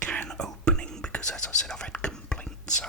can opening because, as I said, I've had complaints. So,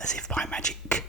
as if by magic.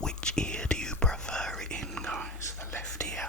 Which ear do you prefer it in, guys? The left ear?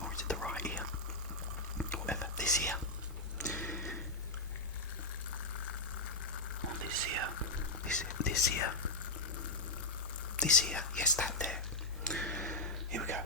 Or is it the right ear? Whatever. This ear? Or this ear? This ear? This ear? Yes, that there. Here we go.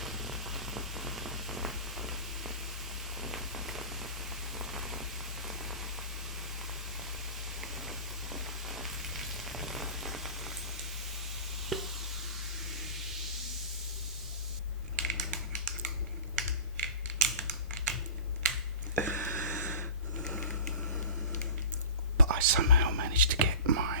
But I somehow managed to get my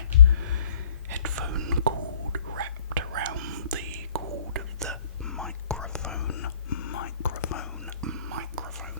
headphone cord wrapped around the cord of the microphone,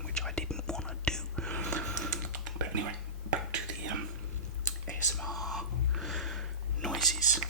which I didn't want to do. But anyway, back to the ASMR noises.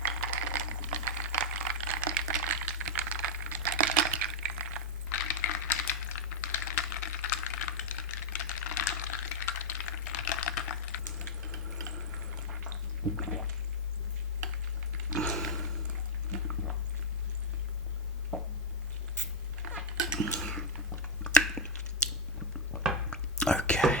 Okay,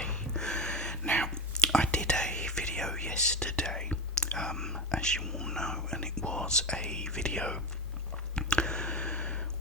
now I did a video yesterday, as you all know, and it was a video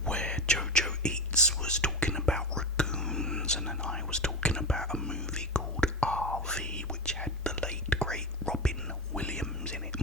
where Jojo Eats was talking about raccoons, and then I was talking about a movie called RV, which had the late great Robin Williams in it,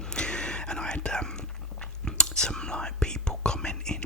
and I had some people commenting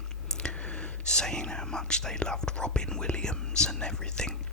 saying how much they loved Robin Williams and everything.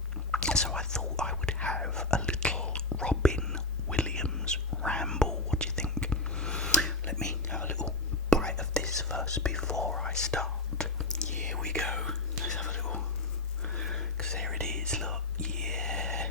So I thought I would have a little Robin Williams ramble. What do you think? Let me have a little bite of this first before I start. Here we go. Let's have a little, because there it is, look. Yeah.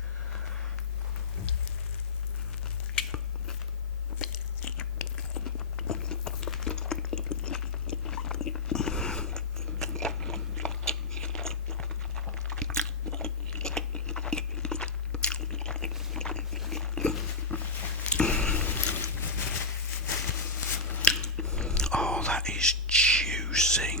Oh, that is juicy,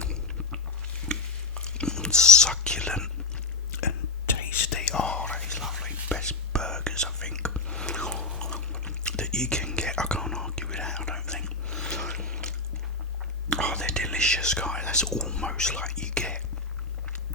succulent and tasty. Oh, that is lovely. Best burgers, I think, that you can get. I can't argue with that, I don't think. Oh, they're delicious, guys. That's almost like you get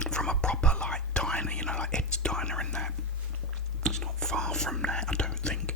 from a proper diner, you know, like Ed's Diner and that. It's not far from that, I don't think.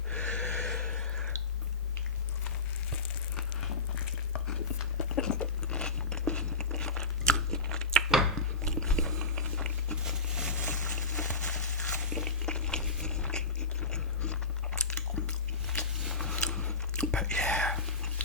But yeah,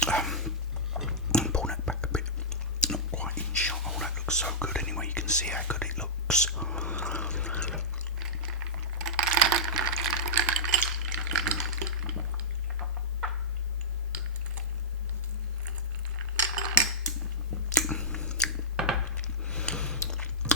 I'm pulling it back a bit, not quite in shot. Oh, that looks so good anyway, you can see how good it looks.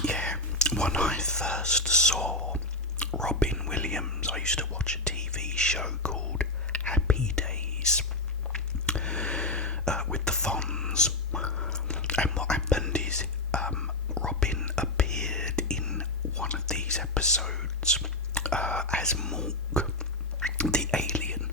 Yeah, when I first saw Robin Williams, I used to watch a TV show called Happy Days with the Fonz, and what happened is Robin appeared in one of these episodes as Mork, the alien,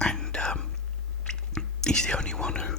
and he's the only one who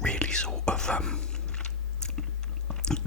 really sort of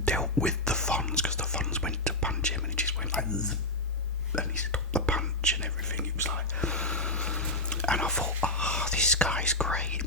dealt with the Fonz, because the Fonz went to punch him and he just went like zzz, and he stopped the punch and everything. It was like, and I thought, oh, this guy's great.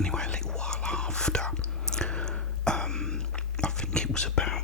Anyway, a little while after, I think it was about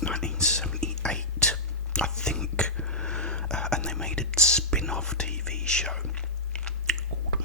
1978, I think, and they made a spin-off TV show called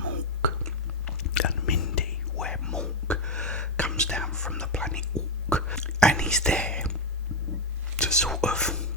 of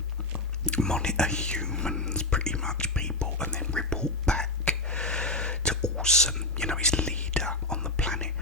monitor humans, pretty much, people, and then report back to Orson, his leader on the planet.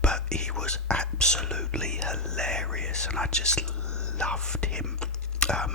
But he was absolutely hilarious, and I just loved him. I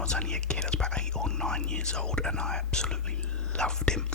was only a kid, I was about 8 or 9 years old, and I absolutely loved him.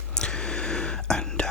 And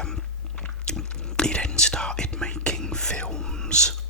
he then started making films.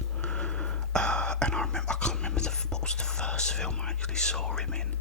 And I can't remember what was the first film I actually saw him in,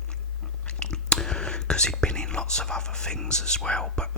because he'd been in lots of other things as well, but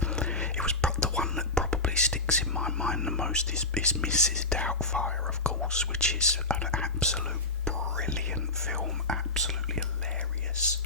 it was the one that probably sticks in my mind the most is Mrs. Doubtfire, of course, which is an absolute brilliant film, absolutely hilarious.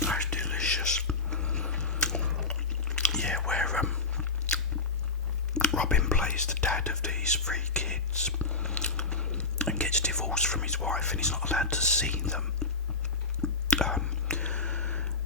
That's delicious. Yeah, where Robin plays the dad of these 3 kids and gets divorced from his wife, and he's not allowed to see them.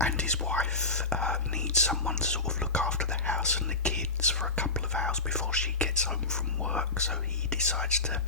And his wife needs someone to sort of look after the house and the kids for a couple of hours before she gets home from work, so he decides to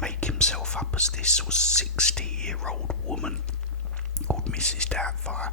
make himself up as this sort of 60-year-old woman called Mrs. Doubtfire.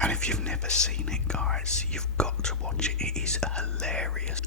And if you've never seen it, guys, you've got to watch it. It is hilarious.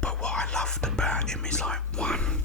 But what I loved about him is, like, one,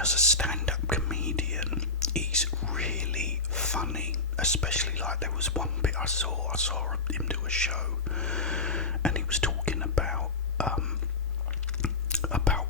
as a stand-up comedian, he's really funny. Especially, like, there was one bit I saw him do a show, and he was talking about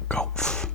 golf,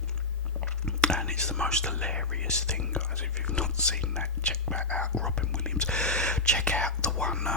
and it's the most hilarious thing, guys. If you've not seen that, check that out. Robin Williams, check out the one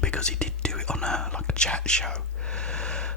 because he did do it on a chat show,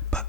but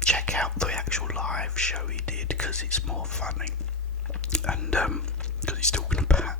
check out the actual live show he did, because it's more funny, and because he's talking about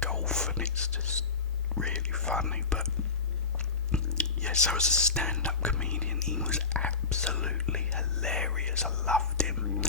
golf, and it's just really funny. But yeah, so as a stand-up comedian, he was absolutely hilarious. I loved him.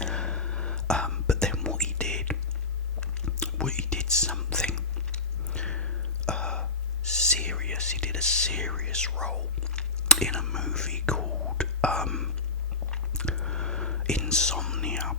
But then what he did something serious. He did a serious role in a movie called Insomnia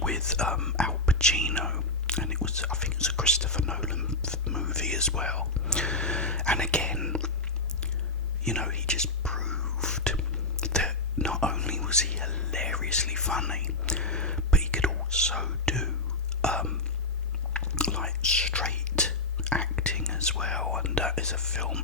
with Al Pacino, and I think it was a Christopher Nolan movie as well. And again, he just proved that not only was he hilariously funny, but he could also do straight acting as well. And there's a film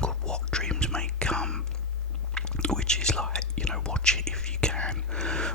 called What Dreams May Come, which is watch it if you can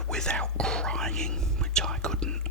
without crying, which I couldn't.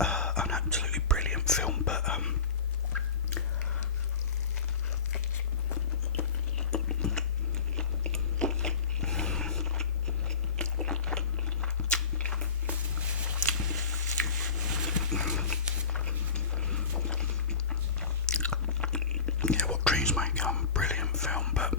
An absolutely brilliant film. But What Dreams May Come, brilliant film. But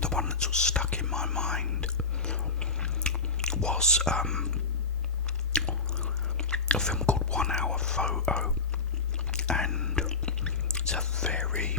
the one that sort of stuck in my mind was a film called 1 Hour Photo, and it's a very,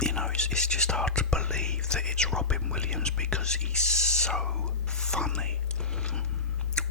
it's just hard to believe that it's Robin Williams, because he's so funny.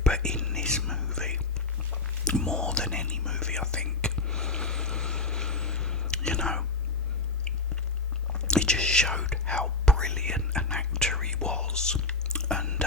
But in this movie, more than any movie, I think, it just showed how brilliant an actor he was. And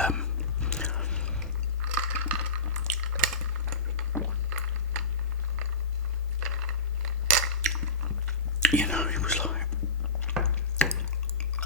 he was like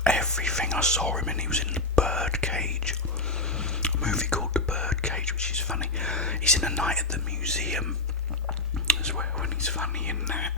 everything I saw him in. He was in The Birdcage, a movie called The Birdcage, which is funny. He's in A Night at the Museum as well, and he's funny in that.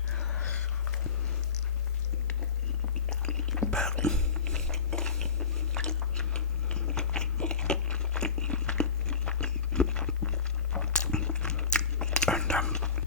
But and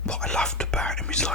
what I loved about him is,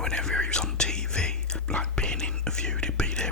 whenever he was on TV, being interviewed, he'd be there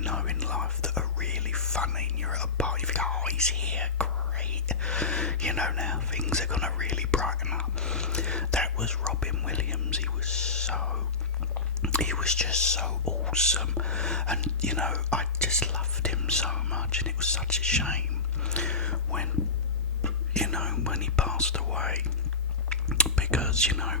guys, you know.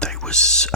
They was,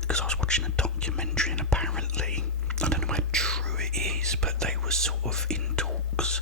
because I was watching a documentary and apparently, I don't know how true it is, but they were sort of in talks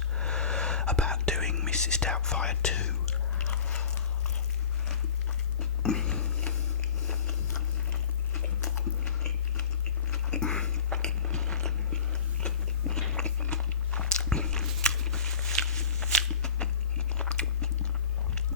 about doing Mrs. Doubtfire 2.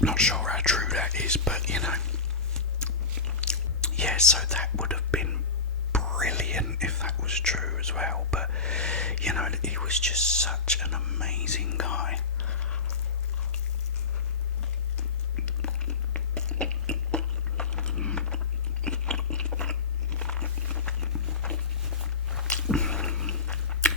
Not sure how true that is, but you know. Yeah, so that would have been brilliant if that was true as well. But you know, he was just such an amazing guy.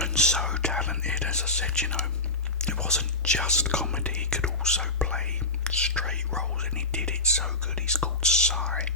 And so talented, as I said, you know. It wasn't just comedy, he could also play straight roles, and he did it so good. He's called Sai.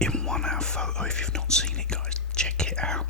In 1 Hour Photo, if you've not seen it, guys, check it out.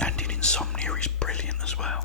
And in Insomnia, he's brilliant as well.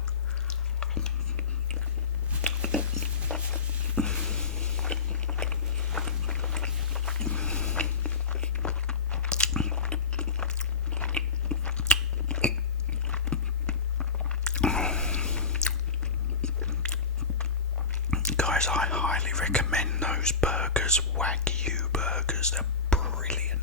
Guys, I highly recommend those burgers, Wagyu burgers, they're brilliant.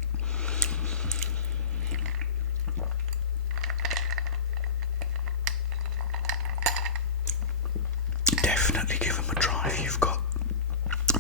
Definitely give them a try if you've got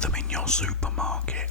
them in your supermarket.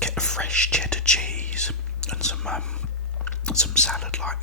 Get a fresh cheddar cheese and some salad like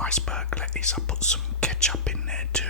iceberg lettuce. I put some ketchup in there too.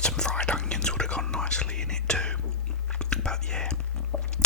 Some fried onions would have gone nicely in it too. But yeah,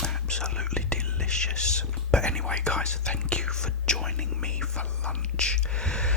absolutely delicious. But anyway, guys, thank you for joining me for lunch.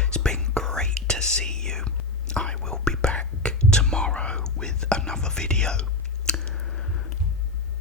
It's been great to see you. I will be back tomorrow with another video.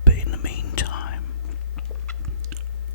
But in the meantime,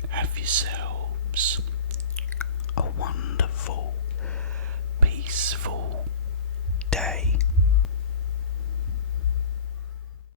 have yourselves a wonderful, peaceful day.